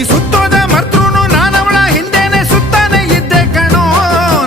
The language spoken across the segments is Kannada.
ಸುತ್ತೋದ ಮರ್ತೂನು ನಾನವಳ ಹಿಂದೆನೆ ಸುತ್ತಾನೆ ಇದ್ದೆ ಕಣೋ.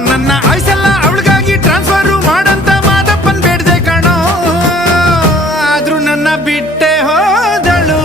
ನನ್ನ ಆಯ್ಸೆಲ್ಲ ಅವಳಿಗಾಗಿ ಟ್ರಾನ್ಸ್ಫರ್ ಮಾಡಂತ ಮಾದಪ್ಪನ್ ಬೇಡ್ದೆ ಕಣೋ. ಆದ್ರೂ ನನ್ನ ಬಿಟ್ಟೆ ಹೋದಳು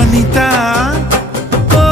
ಅನಿತಾ. ಓ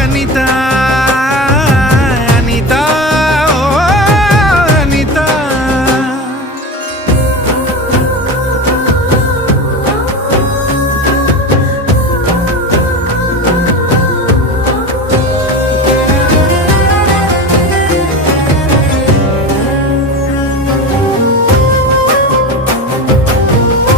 ಅನಿತಾ, ಅನಿತಾ, ಓ ಅನಿತಾ.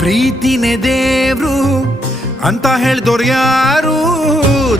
ಪ್ರೀತಿನೇ ದೇವ್ರು ಅಂತ ಹೇಳ್ದೋರು ಯಾರು?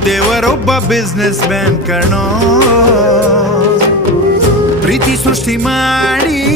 ದೇವರೊಬ್ಬ ಬಿಸ್ನೆಸ್ ಮ್ಯಾನ್ ಕಣೋ. ಪ್ರೀತಿ ಸೃಷ್ಟಿ ಮಾಡಿ